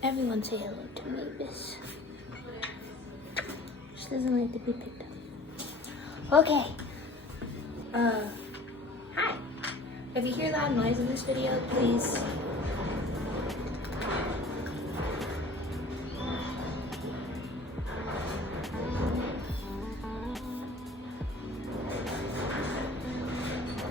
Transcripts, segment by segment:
Everyone say hello to Mavis. She doesn't like to be picked up. Okay. Hi. If you hear loud noise in this video, please.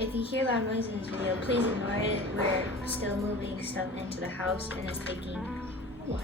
If you hear loud noise in this video, please ignore it. We're still moving stuff into the house and it's taking a while.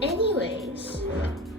Anyways,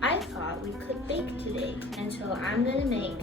I thought we could bake today. And so I'm gonna make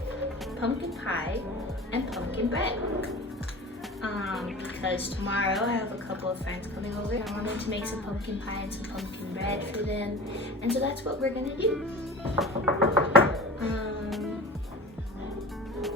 pumpkin pie and pumpkin bread. Because tomorrow I have a couple of friends coming over. I wanted to make some pumpkin pie and some pumpkin bread for them. And so that's what we're gonna do.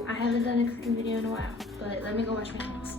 I haven't done a cooking video in a while, but let me go wash my hands.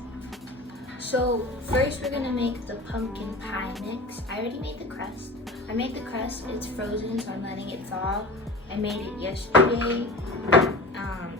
So first we're gonna make the pumpkin pie mix. I already made the crust. I made the crust, it's frozen, so I'm letting it thaw. I made it yesterday.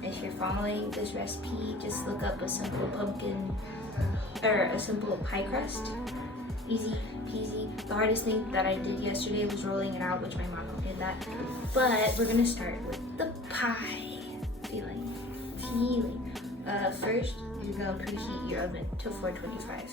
If you're following this recipe, just look up a simple a simple pie crust. Easy peasy. The hardest thing that I did yesterday was rolling it out, which my mom did that. But we're gonna start with the pie feeling. First, you're gonna preheat your oven to 425.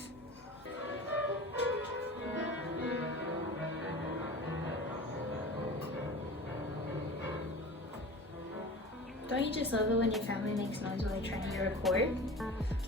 Don't you just love it when your family makes noise while you're trying to record?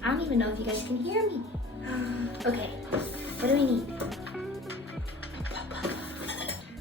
I don't even know if you guys can hear me. Okay, what do we need?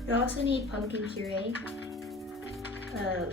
You also need pumpkin puree.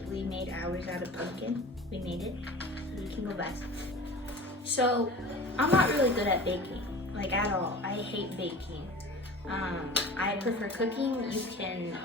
We made ours out of pumpkin. We made it. You can go buy some. So, I'm not really good at baking, like at all. I hate baking. I prefer cooking. You can,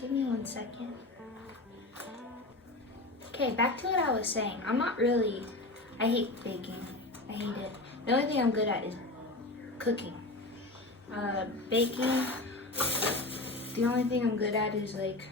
give me 1 second. Okay, back to what I was saying. I hate baking. I hate it. The only thing I'm good at is cooking. Baking, the only thing I'm good at is like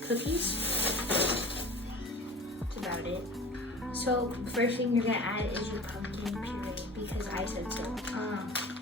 cookies. That's about it. So first thing you're gonna add is your pumpkin puree because I said so.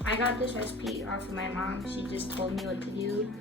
I got this recipe off of my mom. She just told me what to do.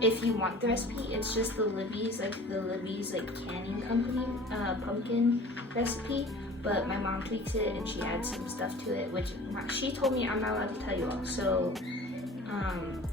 If you want the recipe, it's just the Libby's canning company pumpkin recipe. But my mom tweaks it and she adds some stuff to it, which she told me I'm not allowed to tell you all. So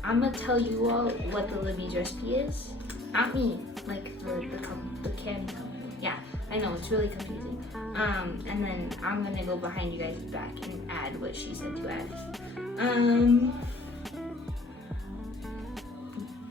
I'm gonna tell you all what the Libby's recipe is. Not me, like the canning company. Yeah, I know, it's really confusing. And then I'm gonna go behind you guys' back and add what she said to add.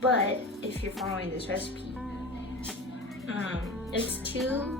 But if you're following this recipe, it's two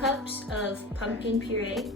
cups of pumpkin puree.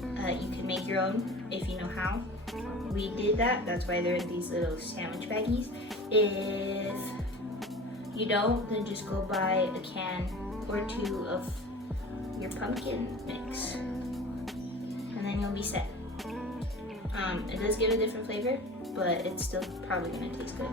You can make your own if you know how. We did that, that's why they're in these little sandwich baggies. If you don't, then just go buy a can or two of your pumpkin mix, and then you'll be set. It does give a different flavor, but it's still probably gonna taste good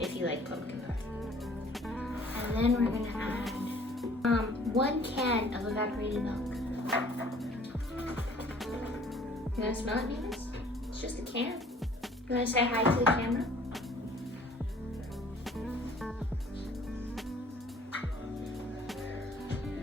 if you like pumpkin pie. And then we're gonna add 1 can of evaporated milk. You wanna smell it, Venus? It's just a can. You wanna say hi to the camera?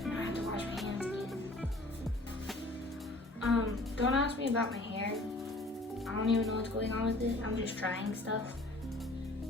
I have to wash my hands again. Don't ask me about my hair. I don't even know what's going on with it. I'm just trying stuff.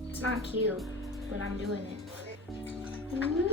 It's not cute, but I'm doing it. Woo.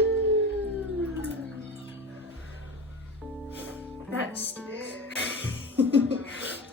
That stinks.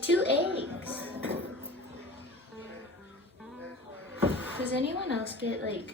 2 eggs. Does anyone else get like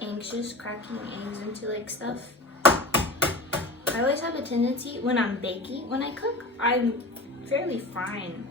anxious cracking eggs into like stuff? I always have a tendency when I'm baking, when I cook, I'm fairly fine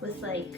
with like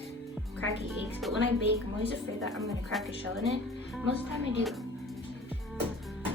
cracking eggs, but when I bake, I'm always afraid that I'm gonna crack a shell in it. Most of the time I do.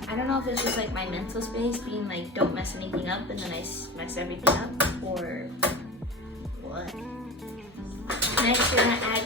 I don't know if it's just like my mental space being like, don't mess anything up, and then I mess everything up, or what. Next we're gonna add,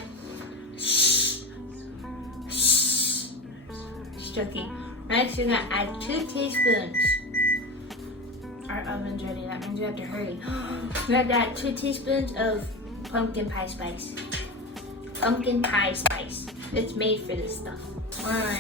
joking. Next we're gonna add 2 teaspoons. Our oven teaspoons ready. That means we have to hurry. We have to add 2 teaspoons of pumpkin pie spice. Pumpkin pie spice. It's made for this stuff. 1,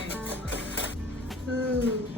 2,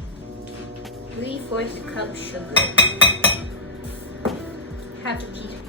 3/4 cup sugar. Half a teaspoon.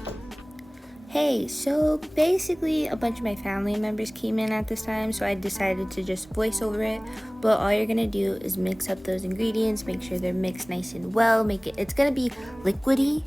Hey, so basically a bunch of my family members came in at this time, so I decided to just voice over it. But all you're gonna do is mix up those ingredients, make sure they're mixed nice and well, it's gonna be liquidy.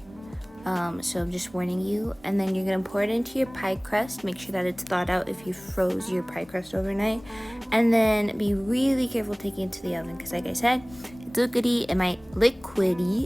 So I'm just warning you. And then you're gonna pour it into your pie crust. Make sure that it's thawed out if you froze your pie crust overnight. And then be really careful taking it to the oven, because like I said, it's liquidy, it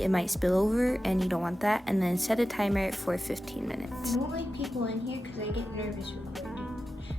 might spill over, and you don't want that. And then set a timer for 15 minutes. I don't like people in here because I get nervous recording.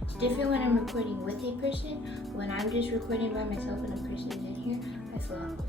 It's different when I'm recording with a person. When I'm just recording by myself and a person is in here, I feel awkward.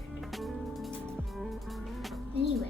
Anyways,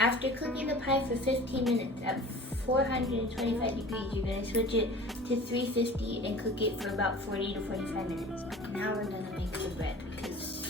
after cooking the pie for 15 minutes at 425 degrees, you're going to switch it to 350 and cook it for about 40 to 45 minutes. Now we're going to make the bread because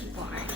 people aren't.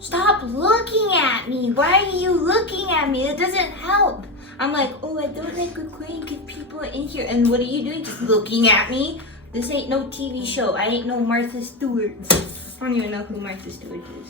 Stop looking at me! Why are you looking at me? It doesn't help. I'm like, oh, I don't like recording because people are in here. And what are you doing? Just looking at me? This ain't no TV show. I ain't no Martha Stewart. I don't even know who Martha Stewart is.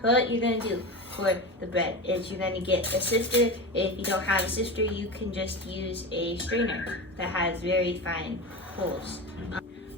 So what you're gonna do for the bread is you're gonna get a sifter. If you don't have a sifter, you can just use a strainer that has very fine holes.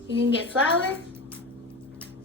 You can get flour,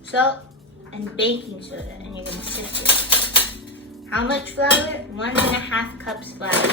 salt, and baking soda, and you're gonna sift it. How much flour? 1.5 cups flour.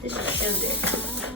This is sugar.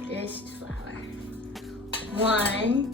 This is flour. 1,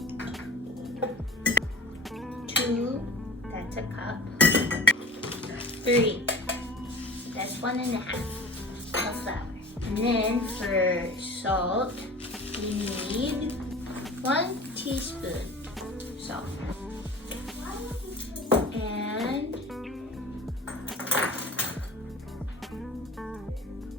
2. That's a cup. 3. That's 1.5 of flour. And then for salt, we need 1 teaspoon salt. And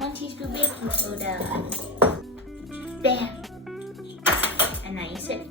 1 teaspoon baking soda. Bam! And now you sift.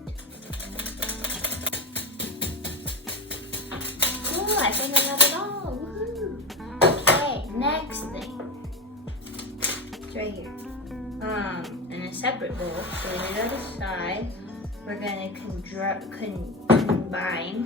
I think I got it all. Woohoo! Okay, next thing. It's right here. In a separate bowl, so leave it aside. We're gonna combine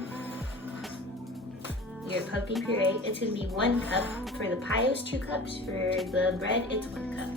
your pumpkin puree. It's gonna be 1 cup. For the pie, it's 2 cups. For the bread, it's 1 cup.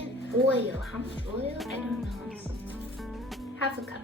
And oil. How much oil? I don't know. Half a cup.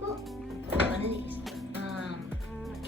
Cool. One of these.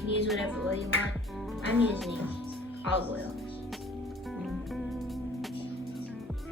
Use whatever oil you want. I'm using olive oil.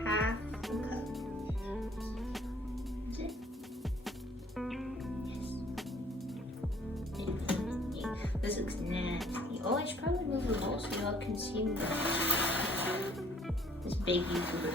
Half a cup. That's it. Yes. This looks nasty. Oh, I should probably move the bowl so y'all can see this big YouTuber.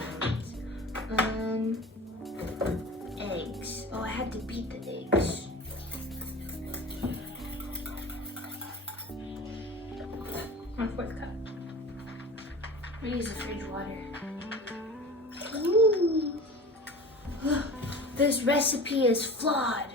Eggs. Oh, I had to beat the eggs. 1/4 cup. I'm gonna use the fridge water. Ooh. This recipe is flawed.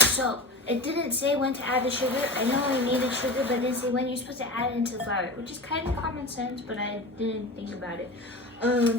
So it didn't say when to add the sugar. I know I needed sugar, but it didn't say when you're supposed to add it into the flour, which is kind of common sense, but I didn't think about it.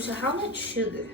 So how much sugar?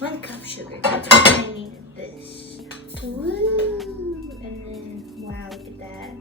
1 cup sugar. That's why I needed this. Woo! And then wow, look at that.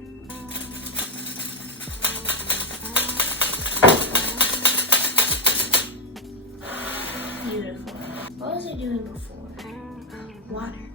Beautiful. What was I doing before? Water.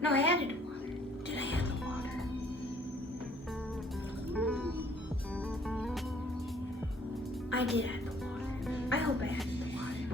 No, I added water. Did I add the water? I did add the water. I hope I added the water.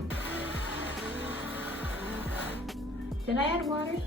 Did I add water?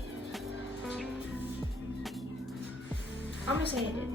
I'm gonna say I did.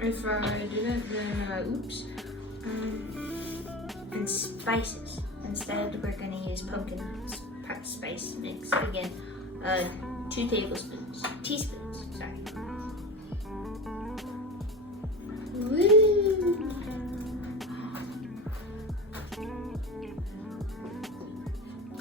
If I didn't, then oops. And spices. Instead, we're going to use pumpkin spice mix. Again, 2 teaspoons, sorry. Woo!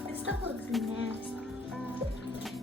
This stuff looks nasty.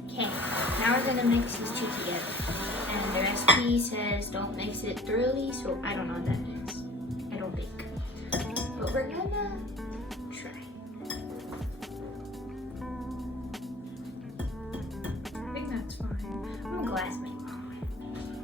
Okay, now we're going to mix these 2 together. And the recipe says don't mix it thoroughly, so I don't know what that means. I don't bake. But we're gonna try. I think that's fine. I'm gonna ask my mom.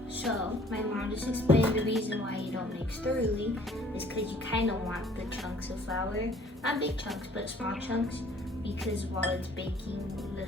So, my mom just explained the reason why you don't mix thoroughly is because you kind of want the chunks of flour, not big chunks, but small chunks, because while it's baking, the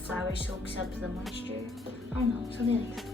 flour soaks up the moisture. I don't know, something like that.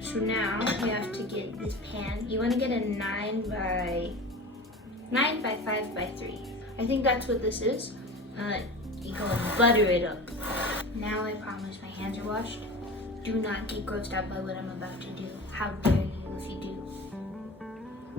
So now we have to get this pan. You want to get a 9 by 5 by 3. I think that's what this is. You go and butter it up. Now I promise my hands are washed. Do not get grossed out by what I'm about to do. How dare you if you do.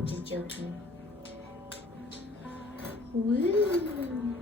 Just joking. Woo!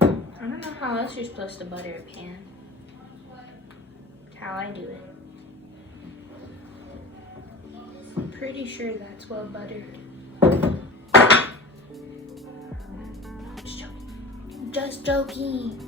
I don't know how else you're supposed to butter a pan. That's how I do it. I'm pretty sure that's well buttered. Just joking.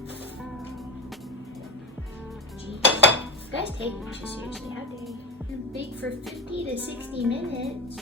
Jeez. You guys take me too seriously. How dare you? Bake for 50 to 60 minutes.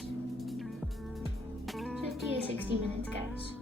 50 to 60 minutes, guys.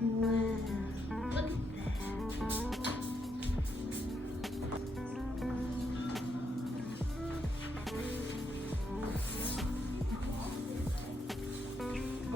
Wow. Look at that.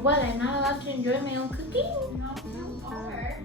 What? I'm not allowed to enjoy my own cooking? No, you are.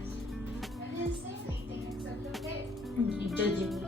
I didn't say anything except okay. You judging me.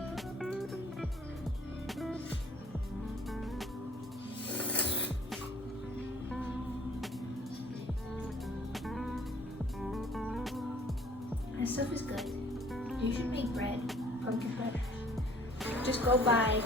This stuff is good. You should make bread, pumpkin bread. Just go buy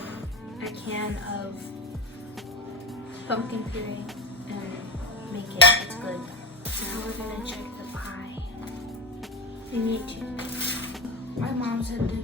a can of pumpkin puree and make it. It's good. Now we're gonna check the pie. We need to. My mom said to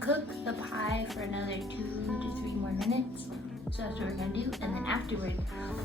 cook the pie for another 2 to 3 more minutes. So that's what we're gonna do. And then afterward,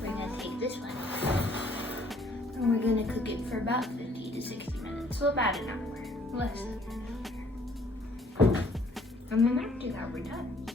we're gonna take this one. And we're gonna cook it for about 50 to 60 minutes. So about an hour. Less than an hour. And then after that, we're done.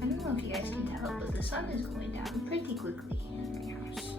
I don't know if you guys can tell, but the sun is going down pretty quickly in my house.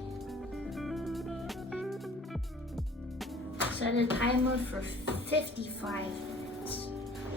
Set a timer for 55 minutes.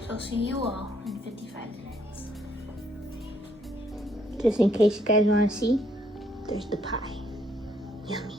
So I'll see you all in 55 minutes. Just in case you guys want to see, there's the pie. Yummy.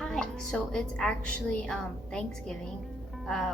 Hi, so it's actually Thanksgiving.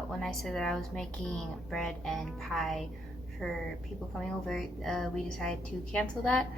When I said that I was making bread and pie for people coming over, we decided to cancel that,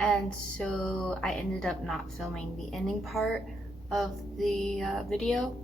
and so I ended up not filming the ending part of the video.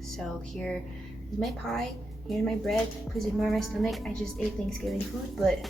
So here is my pie, here's my bread. Please ignore my stomach, I just ate Thanksgiving food, but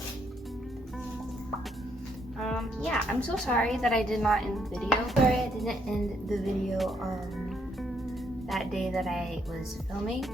yeah, I'm so sorry that I did not end the video. Sorry I didn't end the video that day that I was filming.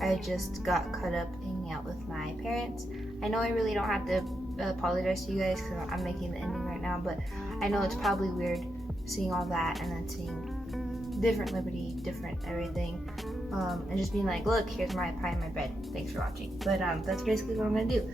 I just got caught up hanging out with my parents. I know I really don't have to apologize to you guys because I'm making the ending right now, but I know it's probably weird seeing all that and then seeing different Liberty, different everything, and just being like, look, here's my pie and my bread. Thanks for watching. But that's basically what I'm gonna do.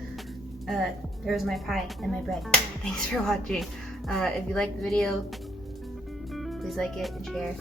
There's my pie and my bread. Thanks for watching. If you liked the video, please like it and share.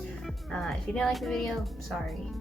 If you didn't like the video, sorry.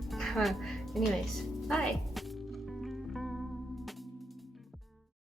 Anyways, bye.